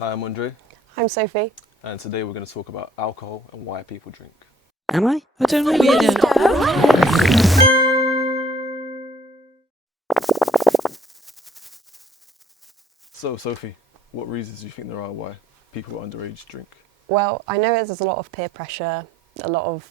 Hi, I'm Andre, I'm Sophie. and today we're going to talk about alcohol and why people drink. Am I? I don't know yet. So, Sophie, what reasons do you think there are why people underage drink? Well, I know there's a lot of peer pressure, a lot of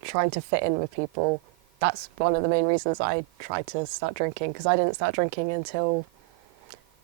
trying to fit in with people. That's one of the main reasons I tried to start drinking, because I didn't start drinking until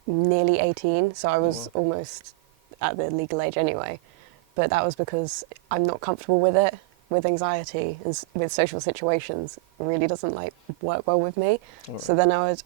nearly 18, so I was almost at the legal age anyway. But that was because I'm not comfortable with it, with anxiety and with social situations. It really doesn't work well with me. Right. So then I would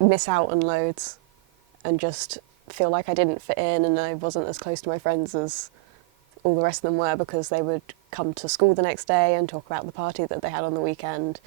miss out on loads and just feel like I didn't fit in and I wasn't as close to my friends as all the rest of them were, because they would come to school the next day and talk about the party that they had on the weekend,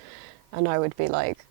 and I would be like,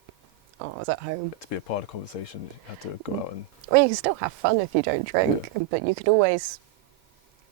oh, I was at home. To be a part of the conversation, you had to go out and... Well, you can still have fun if you don't drink, but you could always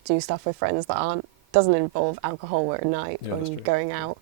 do stuff with friends that doesn't involve alcohol at night or going out,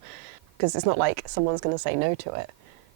because it's not like someone's going to say no to it,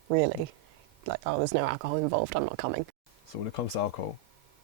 really. Like, oh, there's no alcohol involved, I'm not coming. So when it comes to alcohol,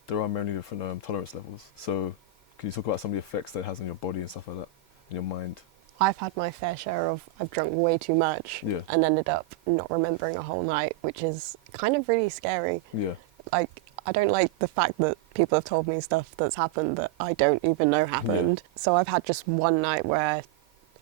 there are many different tolerance levels. So can you talk about some of the effects that it has on your body and stuff like that, in your mind? I've had my fair share of, I've drunk way too much and ended up not remembering a whole night, which is kind of really scary. Yeah. Like, I don't like the fact that people have told me stuff that's happened that I don't even know happened. Yeah. So I've had just one night where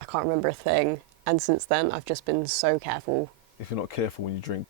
I can't remember a thing, and since then I've just been so careful. If you're not careful when you drink,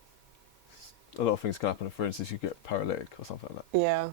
a lot of things can happen. For instance, you get paralytic or something like that. Yeah,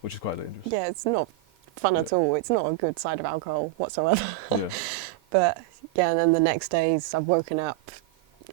which is quite dangerous. Yeah, it's not fun at all. It's not a good side of alcohol whatsoever. Yeah. But yeah, and then the next days I've woken up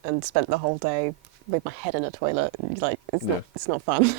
and spent the whole day with my head in a toilet. Like, it's not fun.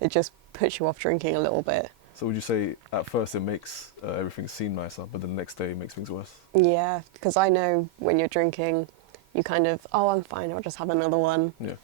It just puts you off drinking a little bit. So would you say at first it makes everything seem nicer, but the next day it makes things worse? Yeah, because I know when you're drinking, you kind of, oh, I'm fine, I'll just have another one. Yeah.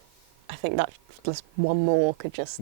I think that just one more could just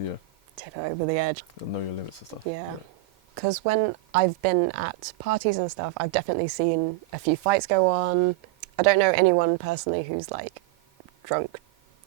tip it over the edge. You'll know your limits and stuff. Yeah. Because when I've been at parties and stuff, I've definitely seen a few fights go on. I don't know anyone personally who's like drunk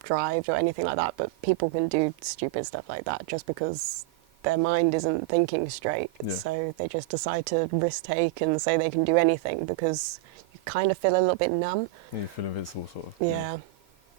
drived or anything like that, but people can do stupid stuff like that just because their mind isn't thinking straight. Yeah. So they just decide to risk take and say they can do anything because you kind of feel a little bit numb. Yeah, you feel invincible, sort of. Yeah.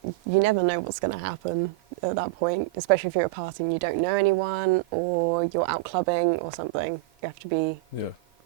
You never know what's going to happen at that point, especially if you're at a party and you don't know anyone or you're out clubbing or something. You have to be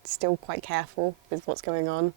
still quite careful with what's going on.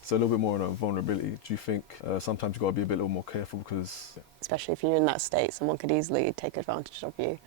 So a little bit more on vulnerability. Do you think sometimes you've got to be a little more careful because... Especially if you're in that state, someone could easily take advantage of you.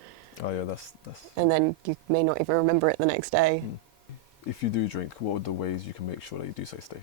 Oh yeah, that's... And then you may not even remember it the next day. If you do drink, what are the ways you can make sure that you do stay safe?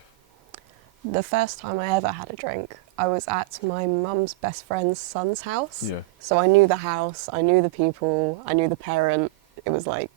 The first time I ever had a drink, I was at my mum's best friend's son's house. Yeah. So I knew the house, I knew the people, I knew the parent. It was like,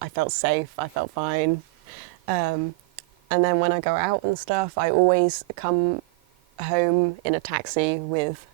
I felt safe, I felt fine. And then when I go out and stuff, I always come home in a taxi with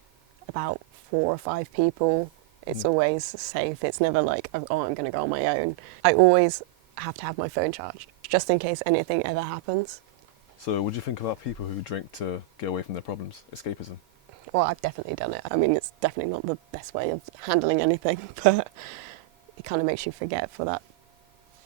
about 4 or 5 people. It's always safe. It's never like, oh, I'm going to go on my own. I always have to have my phone charged, just in case anything ever happens. So what do you think about people who drink to get away from their problems? Escapism? Well, I've definitely done it. I mean, it's definitely not the best way of handling anything, but it kind of makes you forget for that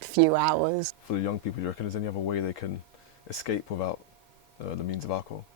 few hours. For the young people, do you reckon there's any other way they can escape without the means of alcohol?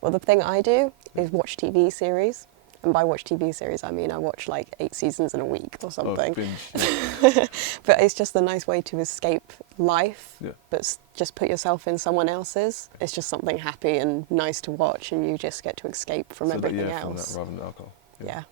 Well, the thing I do is watch TV series. And by watch TV series, I mean I watch like 8 seasons in a week or something. Oh, binge. But it's just a nice way to escape life, but just put yourself in someone else's. It's just something happy and nice to watch, and you just get to escape from everything else. From that rather than alcohol. Yeah.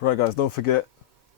Right, guys, don't forget,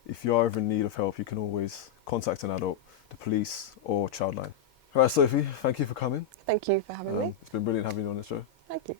if you are ever in need of help, you can always contact an adult, the police or Childline. All right, Sophie, thank you for coming. Thank you for having me. It's been brilliant having you on the show. Thank you.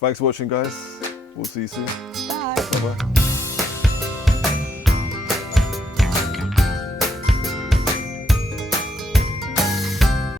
Thanks for watching, guys. We'll see you soon. Bye. Bye-bye.